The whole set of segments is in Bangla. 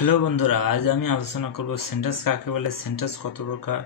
হ্যালো বন্ধুরা, আজ আমি আলোচনা করব সেন্টেন্স কাকে বলে, সেন্টেন্স কত প্রকার,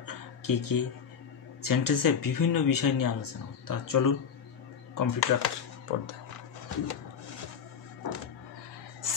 কি কি সেন্টেন্সের বিভিন্ন বিষয় নিয়ে আলোচনা। তা চলুন কম্পিউটার পর্দায়।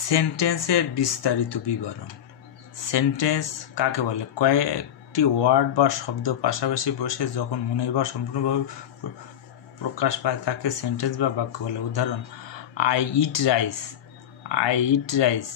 সেন্টেন্সের বিস্তারিত বিবরণ। সেন্টেন্স কাকে বলে? কয়েকটি ওয়ার্ড বা শব্দ পাশাপাশি বসে যখন মনের ভাব সম্পূর্ণভাবে প্রকাশ পায় তাকে সেন্টেন্স বা বাক্য বলে। উদাহরণ, I eat rice. I eat rice,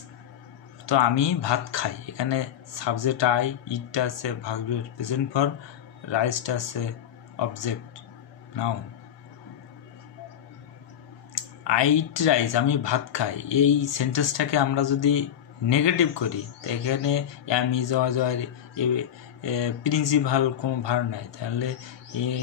তো আমি ভাত খাই। এখানে সাবজেক্ট আই, ইটটা আছে ভার্বের প্রেজেন্ট ফর্ম, রাইসটা আছে object noun. I eat rice, আমি ভাত খাই। এই সেন্টেন্সটাকে আমরা যদি নেগেটিভ করি, তো এখানে আমি যাওয়া প্রিন্সিপাল কোনো ভার নাই, তাহলে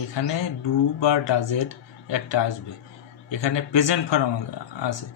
এখানে ডু বা ডাজের একটা আসবে। এখানে প্রেজেন্ট ফর্ম আছে,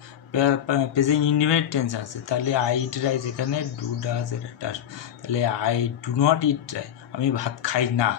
প্রেজেন্ট ইনডিফিনিট টেন্স আছে, তাহলে আই ইট রাইস এখানে ডু ডাজ এর একটা আসবে। তাহলে I do not eat rice, আমি ভাত খাই না।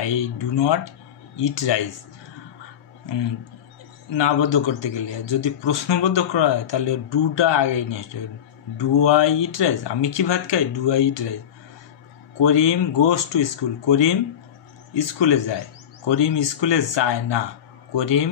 I do not eat rice. নাবদ্ধ করতে গেলে, যদি প্রশ্নবদ্ধ করা হয় তাহলে ডুটা আগে নিয়ে আসতে হবে। ডু আই ইট রাইস, আমি কি ভাত খাই? Do I eat rice. Karim goes to school, Karim স্কুলে যায়। করিম স্কুলে যায় না। Karim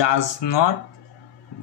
does not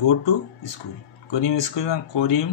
go to school. Karim school, Karim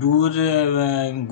ডুর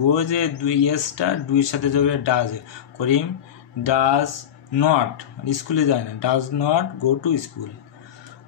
গো যে দুই এসটা দুইয়ের সাথে যোগ ডাজ। করিম ডাজ নট, স্কুলে যায় না, does not go to school.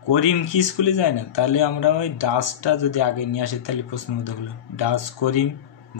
Karim কি স্কুলে যায় না? তাহলে আমরা ওই ডাজটা যদি আগে নিয়ে আসি তাহলে প্রশ্ন মতো হলো, does Karim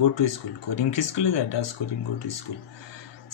go to school. Karim কি স্কুলে যায়? Does Karim go to school.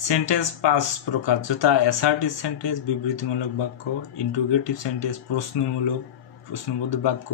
Sentence 5 প্রকার, যথা অ্যাসার্টিভ সেন্টেন্স বিবৃতিমূলক বাক্য, ইন্টারোগেটিভ সেন্টেন্স প্রশ্নবোধক বাক্য,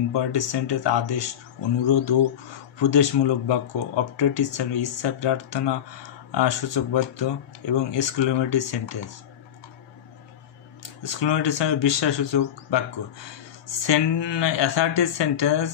ইম্পারেটিভ সেন্টেন্স আদেশ, অনুরোধ ও উপদেশমূলক বাক্য, অপটেটিভ সেন্টেন্স ইচ্ছা প্রার্থনা সূচক বাক্য এবং এক্সক্লেমেটরি সেন্টেন্স। এক্সক্লেমেটরি সেন্টেন্স বিশ্বাসসূচক বাক্য। অ্যাসার্টিভ সেন্টেন্স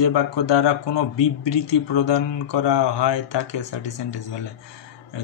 যে বাক্য দ্বারা কোনো বিবৃতি প্রদান করা হয় তাকে অ্যাসার্টিভ সেন্টেন্স বলে।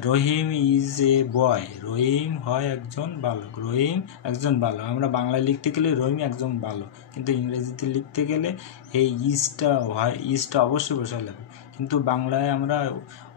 রহিম ইজ এ বয়, রহিম হয় একজন বালক। রহিম একজন বালক, আমরা বাংলায় লিখতে গেলে রহিম একজন বালক, কিন্তু ইংরেজিতে লিখতে গেলে এই ইজটা অবশ্যই বসাতে হবে, কিন্তু বাংলায় আমরা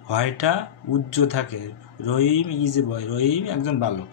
হয়টা উজ্জ থাকে। রহিম ইজ এ বয়, রহিম একজন বালক,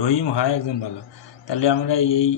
রহিম হয় একজন বালক। তাহলে আমরা এই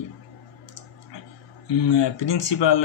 প্রিন্সিপাল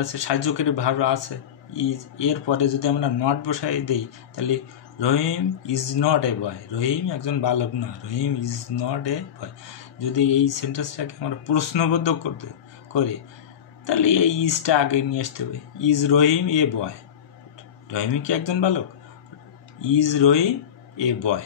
আছে, সাহায্যকারী ভার্ব আছে ইজ, এর পরে যদি আমরা নট বসাই দেই তাহলে রহিম ইজ নট এ বয়, রহিম একজন বালক না, রহিম ইজ নট এ বয়। যদি এই সেন্টেন্সটাকে আমরা প্রশ্নবদ্ধ করি তাহলে এই ইজটা আগে নিয়ে আসতে হবে। ইজ রহিম এ বয়, রহিম কি একজন বালক? ইজ রহিম এ বয়,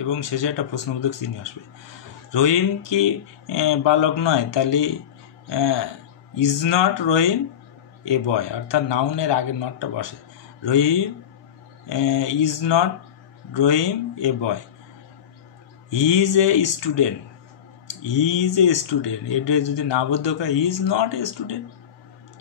এবং শেষে একটা প্রশ্নবোধক চিহ্ন আসবে। রহিম কি বালক নয়, তাহলে ইজ নট রহিম এ বয়, অর্থাৎ নাউনের আগে নটটা বসে। Rahim is not Rahim a boy. He is a student, he is a student, এটা যদি নাবদ্ধ করে, he is not a student,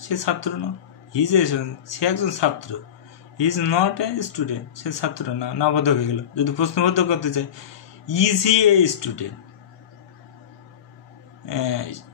সে ছাত্র না। হি ইজ এ, সে একজন ছাত্র। He is not a student, সে ছাত্র না, নাবদ্ধ হয়ে গেল। যদি প্রশ্নবদ্ধ করতে চাই, ইজ হি এ স্টুডেন্ট,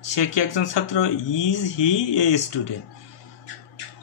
সে কি একজন ছাত্র? Is he a student.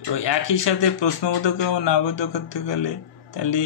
তো একই সাথে প্রশ্নবোধক এবং নাবদ্ধ করতে গেলে তাহলে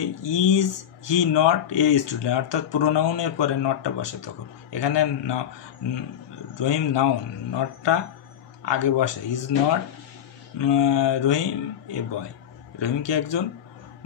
is he not a student, অর্থাৎ প্রোনাউনের পরে নটটা বসে। তখন এখানে রহিম নাউন, নটটা আগে বসে। ইজ নট রহিম এ বয়, রহিম কি একজন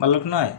বালক নয়।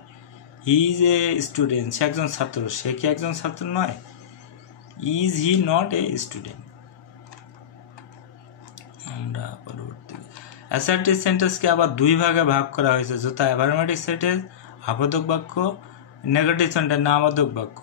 হি ইজ এ স্টুডেন্ট, সে একজন ছাত্র, সে কি একজন ছাত্র নয়। Is he not a student. আমরা পরবর্তী অ্যাসার্টিভ সেন্টেন্সকে আবার দুই ভাগে ভাগ করা হয়েছে, যথা অ্যাফার্মেটিভ সেন্টেন্স আবোধক বাক্য, নেগেটিভ সেন্টেন্স নাবোধক বাক্য।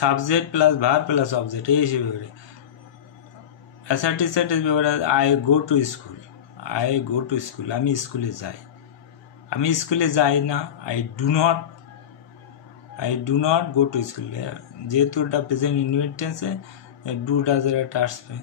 Subject plus verb plus object এই হিসেবে। অ্যাসার্টিভ সেন্টেন্স ব্যবহার, I go to school, I go to school, আমি স্কুলে যাই। আমি স্কুলে যাই না, I do not go to school. যেহেতু এটা প্রেজেন্ট ইনডিফিনিট টেন্সে ডু ডাজের একটা আসবে।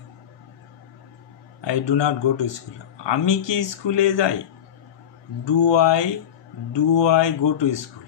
I do not go to school, আমি কি স্কুলে যাই? Do I go to school,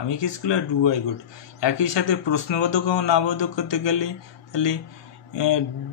আমি কি স্কুলে? Do I go to. একই সাথে প্রশ্নবোধক এবং নাবোধক করতে গেলে তাহলে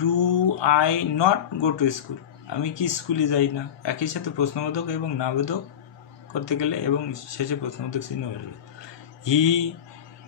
do I not go to school, আমি কি স্কুলে যাই না? একই সাথে প্রশ্নবোধক এবং নাবোধক করতে গেলে এবং শেষে প্রশ্নবোধক চিহ্ন বসবে।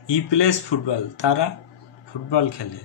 হি প্লেস ফুটবল, তারা ফুটবল খেলে,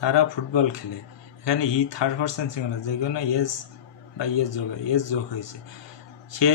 তারা ফুটবল খেলে। এখানে হি থার্ড পারসন সিঙ্গুলার, যে কোনো ইয়েস বা ইয়েস যোগ হয়েছে। সে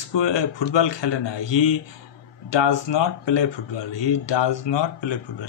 স্কুল ফুটবল খেলে না, he does not play football, he does not play football.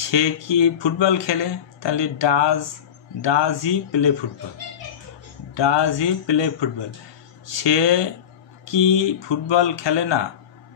সে কি ফুটবল খেলে? তাহলে does he play football, does he play football. সে কি ফুটবল খেলে না?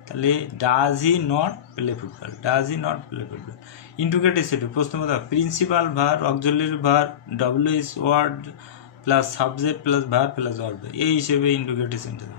তাহলে does he not play football, does he not play football. Interrogative sentence প্রশ্নবোধক principal verb, auxiliary verb, WH word plus subject plus verb plus অর্ব, এই হিসেবে interrogative sentence.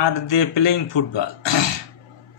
Are they playing football,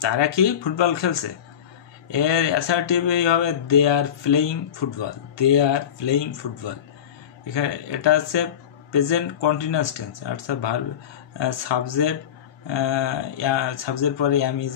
তারা কি ফুটবল খেলছে? এর অ্যাসার্টিভ হবে they are playing football, they are playing football. এখানে এটা হচ্ছে প্রেজেন্ট কন্টিনিউয়াস টেন্স, আচ্ছা ভার্ব সাবজেক্ট পরে অ্যামিজ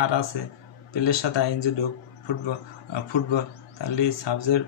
আর আছে, প্লের সাথে আইএনজি যোগ ফুটবল, তাহলে সাবজেক্ট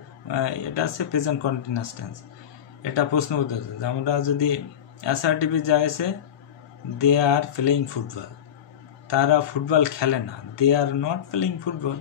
এটা হচ্ছে প্রেজেন্ট কন্টিনিউয়াস টেন্স। এটা প্রশ্নবোধক। আমরা যদি অ্যাসার্টিভে যাইছে দে আর প্লেইং ফুটবল, তারা ফুটবল খেলে না, they are not playing football,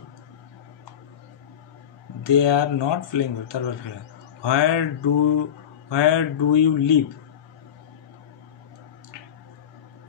they are not playing football, তারপর খেলে। Where do you live,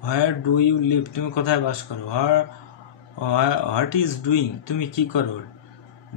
where do you live, তুমি কোথায় বাস করো? হোয়াট ইজ ডুইং, তুমি কি করো?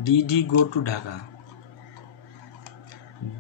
Did he go to Dhaka,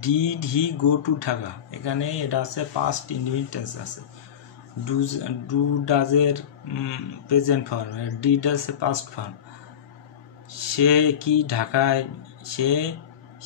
did he go to Dhaka. এখানে এটা আছে পাস্ট ইনডিফিনিট টেন্স আছে। ডু ডাজের প্রেজেন্ট ফর্ম, ডিড আছে পাস্ট ফর্ম। সে কি ঢাকায়,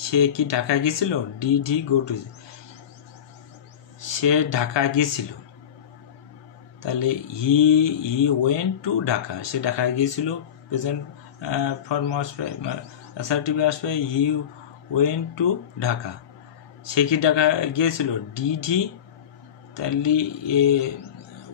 সে কি ঢাকায় গিয়েছিল? ডিড হি গো টু, সে ঢাকায় গিয়েছিল, তাহলে হি ওয়েন্ট টু ঢাকা, সে ঢাকায় গিয়েছিল। প্রেজেন্ট ফর্ম আসবে, অ্যাসার্টিভে আসবে হি ওয়েন্ট টু ঢাকা। সে কি ঢাকা গিয়েছিল? ডিড হি, তাহলে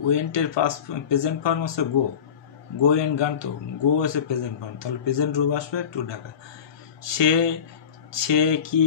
ওয়েন্টের পাস্ট প্রেজেন্ট ফর্ম হচ্ছে গো এন্ড গান, তো গো হচ্ছে প্রেজেন্ট ফর্ম, তাহলে প্রেজেন্ট রূপ আসবে টু ঢাকা। সে কি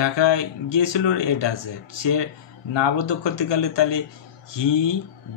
ঢাকায় গিয়েছিল? এট আছে। সে নাবোধক করতে গেলে তাহলে he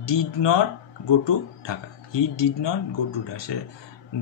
did not go to Dhaka, he did not go to Dhaka, সে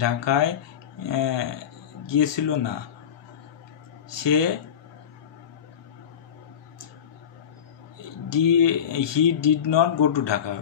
ঢাকায় গিয়েছিল না। সে he did not go to Dhaka.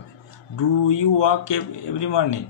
Do you walk every morning,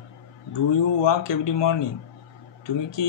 do you walk every morning, তুমি কি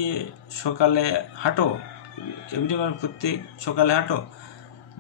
সকালে হাঁটো? এভরি মর্নিং, প্রত্যেক সকালে হাঁটো।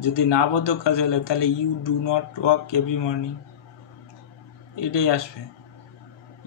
যদি নাবোধক কাজ হলে তাহলে you do not walk every morning, এটাই আসবে।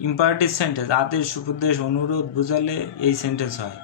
ইম্পারেটিভ সেন্টেন্স আদেশ, উপদেশ, অনুরোধ বোঝালে এই সেন্টেন্স হয়।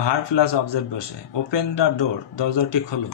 ভার প্লাস অবজেক্ট বসে। ওপেন দ্য ডোর, দরজাটি খোলো,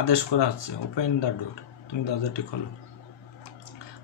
আদেশ করা হচ্ছে ওপেন দ্য ডোর, তুমি দরজাটি খোলো।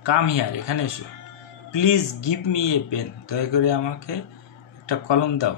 কাম হিয়ার, এখানে এসো। Please give me a pen, দয়া করে আমাকে একটা কলম দাও।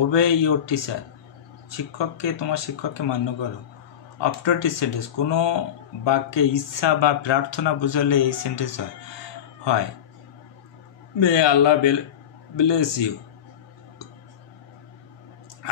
ওবে ইউর টিচার, তোমার শিক্ষককে মান্য করো। অপটেটিভ সেন্টেন্স কোনো বাক্যে ইচ্ছা বা প্রার্থনা বোঝালে এই সেন্টেন্স হয়। মে আল্লাহ ব্লেস ইউ,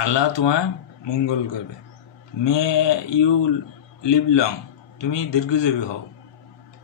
আল্লাহ তোমার মঙ্গল করবে। মে ইউ লিভ লং, তুমি দীর্ঘজীবী হও,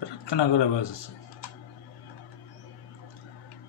প্রার্থনা করে বসেছে।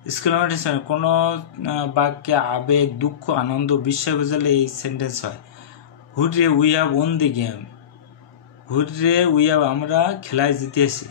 এক্সক্লেমেটরি সেন্টেন্স কোনো বাক্যে আবেগ, দুঃখ, আনন্দ, বিস্ময় বোঝালে এই সেন্টেন্স হয়। Hurray we have won the game, hurray we have, আমরা খেলায় জিতেছি।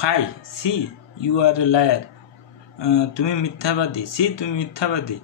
Fie see you are a liar, তুমি মিথ্যাবাদী, সি তুমি মিথ্যাবাদী।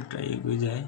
এটা এগিয়ে যায়।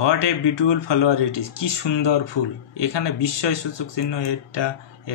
What a beautiful flower it is, কি সুন্দর ফুল। এখানে বিস্ময় সূচক চিহ্ন,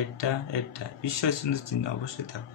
এটা বিস্ময় সূচক চিহ্ন অবশ্যই থাকবে।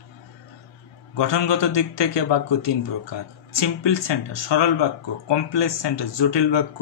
গঠনগত দিক থেকে বাক্য তিন প্রকার। সিম্পল সেন্টেন্স সরল বাক্য, কমপ্লেক্স সেন্টেন্স জটিল বাক্য,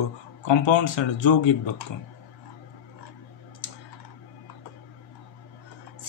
কম্পাউন্ড সেন্টেন্স যৌগিক বাক্য।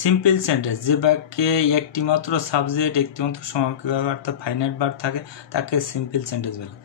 সিম্পল সেন্টেন্স যে বাক্যে একটি মাত্র সাবজেক্ট, একটি মাত্র সমাপিক অর্থাৎ ফাইনাইট ভার্ব থাকে তাকে সিম্পল সেন্টেন্স বলে।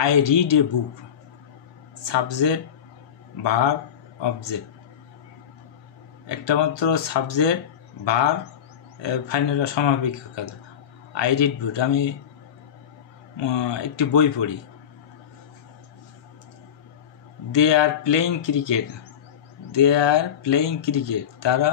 I read a book, subject verb object, একটা মাত্র সাবজেক্ট ভার্ব ফাইনাল সমাপিক কাজ। আই রিড বুক, আমি একটি বই পড়ি। They are playing cricket, they are playing cricket, তারা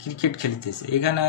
ক্রিকেট খেলতেছে। এখানে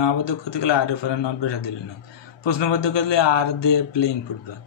নামবোধক করতে গেলে আর পরে নট বসা দিলে না, প্রশ্নবোধক করলে আর দে প্লেইং ফুটবল,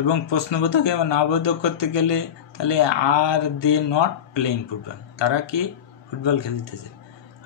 এবং প্রশ্নবোধক এবং নামবোধক করতে গেলে তাহলে আর দে নট প্লেইং ফুটবল, তারা কি ফুটবল খেলতেছে।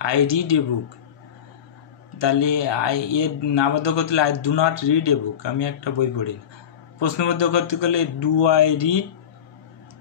আই রিড এ বুক, তাহলে এর নামবোধক করতে গেলে I do not read a book, আমি একটা বই পড়ি না। প্রশ্নবোধক করতে গেলে do I read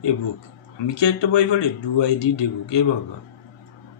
a book, আমি কি একটা বই পড়ি, do I read a book, এভাবে।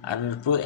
আর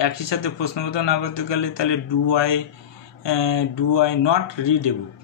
একই সাথে প্রশ্নবোধক না করতে গেলে তাহলে do I not read a book,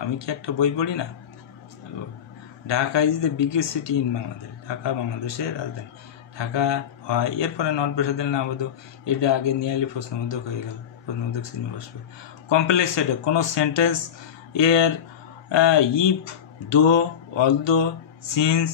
আমি কি একটা বই পড়ি না। Dhaka is the biggest city in Bangladesh, Dhaka বাংলাদেশের রাজধানী, ঢাকা হয়, এরপরে নট বসে দিলে নামবোধক, এটা আগে নিয়ে এলে প্রশ্নবোধক হয়ে গেল, প্রশ্নবোধক চিহ্ন বসবে। কমপ্লেক্স সেটে কোনো সেন্টেন্স এর if, though, although, since,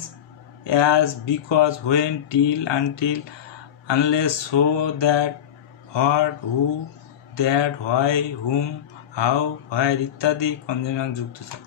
as, because, when, till, until, unless, so, that, what, who, that, why, whom, how, where ইত্যাদি কনজাংশন যুক্ত থাকে,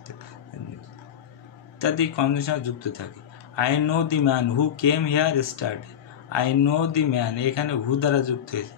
ইত্যাদি কনজাংশন যুক্ত থাকে। I know the man who came here yesterday, I know the man এখানে হু দ্বারা যুক্ত হয়েছে,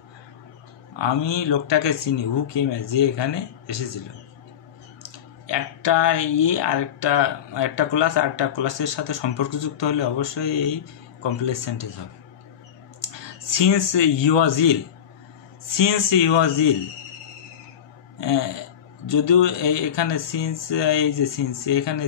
আমি লোকটাকে চিনি, হু কেম যে এখানে এসেছিল। একটা একটা ক্লাস আরেকটা ক্লাসের সাথে সম্পর্কযুক্ত হলে অবশ্যই এই কমপ্লেক্স সেন্টেন্স হবে। Since he was ill, since he was ill, যদিও এখানে সিন্স, এই যে সিন্স, এখানে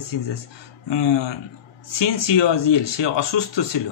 সিন্স হি ওয়াজ ইল, সে অসুস্থ ছিল,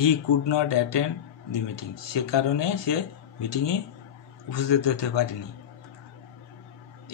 he could not attend the meeting, সে কারণে সে মিটিংয়ে উপস্থিত হতে পারেনি।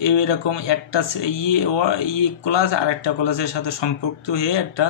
এরকম একটা ক্লাস আর একটা ক্লাসের সাথে সম্পর্ক হয়ে একটা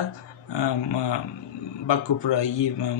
বাক্য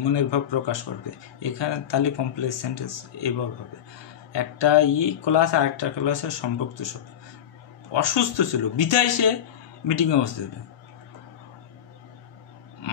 মনের ভাব প্রকাশ করবে, এখানে তাহলে কমপ্লেক্স সেন্টেন্স এভাবে হবে। একটা ক্লাস আর একটা ক্লাসের সম্পর্ক হবে, অসুস্থ ছিল বিধায় সে মিটিংয়ে উপস্থিত।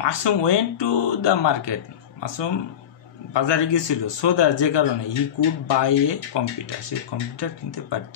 Masum went to the market, Masum বাজারে গিয়েছিল, সো দ্যাট যে কারণে he could buy a computer, say computer কিনতে পারত।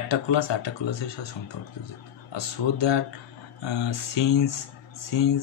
একটা ক্লাস আরেকটা ক্লাসের সাথে সম্পর্ক, আর সো দ্যাট, সিন্স,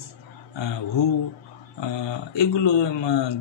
হু, এগুলো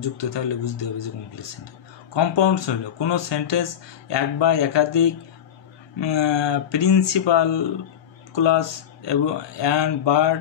যুক্ত থাকলে বুঝতে হবে যে কমপ্লেক্স সেন্টেন্স। কম্পাউন্ডস হলো কোনো সেন্টেন্স এক বা একাধিক প্রিন্সিপাল ক্লাস এবং and, but,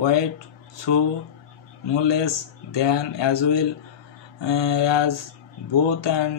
wait, so, no less than, as well as, both and,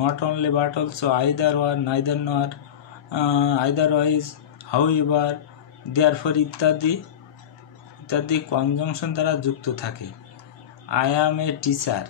not only but also, either or, neither nor, otherwise, however, therefore ইত্যাদি কনজাংশন দ্বারা যুক্ত থাকে। আই অ্যাম এ টিচার,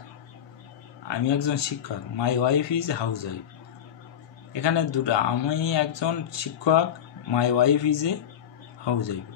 আমি একজন শিক্ষক। My wife is house wife, এখানে দুটো, আমি একজন শিক্ষক, my wife is a house wife,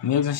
আমি একজন,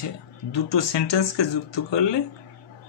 দুটো সেন্টেন্সকে যুক্ত করলে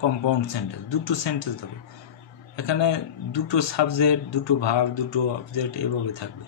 কম্পাউন্ড সেন্টেন্স, দুটো সেন্টেন্স হবে। এখানে দুটো সাবজেক্ট, দুটো ভার্ব, দুটো অবজেক্ট এভাবে থাকবে।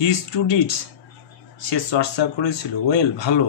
হি স্টুডিড, সে চর্চা করেছিল, ওয়েল ভালো,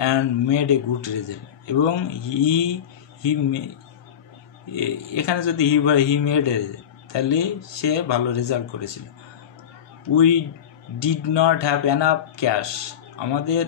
and made a good result, এবং এখানে যদি হি মেড এ, তাহলে সে ভালো রেজাল্ট করেছিল। We did not have enough cash, আমাদের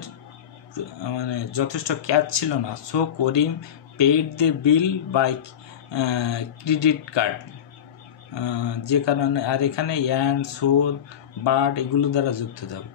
যথেষ্ট ক্যাশ ছিল না। So Karim paid the bill by credit card, যে কারণে, আর এখানে অ্যান্ড, সো, বাট এগুলো দ্বারা যুক্ত হবে।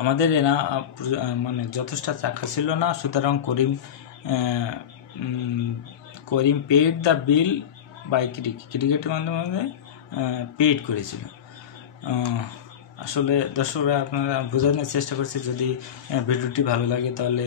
আমাদের এরা যথেষ্ট টাকা ছিল না, সুতরাং করিম পেইড দ্য বিল বাই ক্রিকেটের মাধ্যমে পেইড করেছিল। আসলে দর্শকরা, আপনারা বোঝানোর চেষ্টা করছি। যদি ভিডিওটি ভালো লাগে তাহলে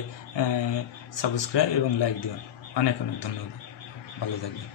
সাবস্ক্রাইব এবং লাইক দিবেন। অনেক ধন্যবাদ, ভালো থাকবেন।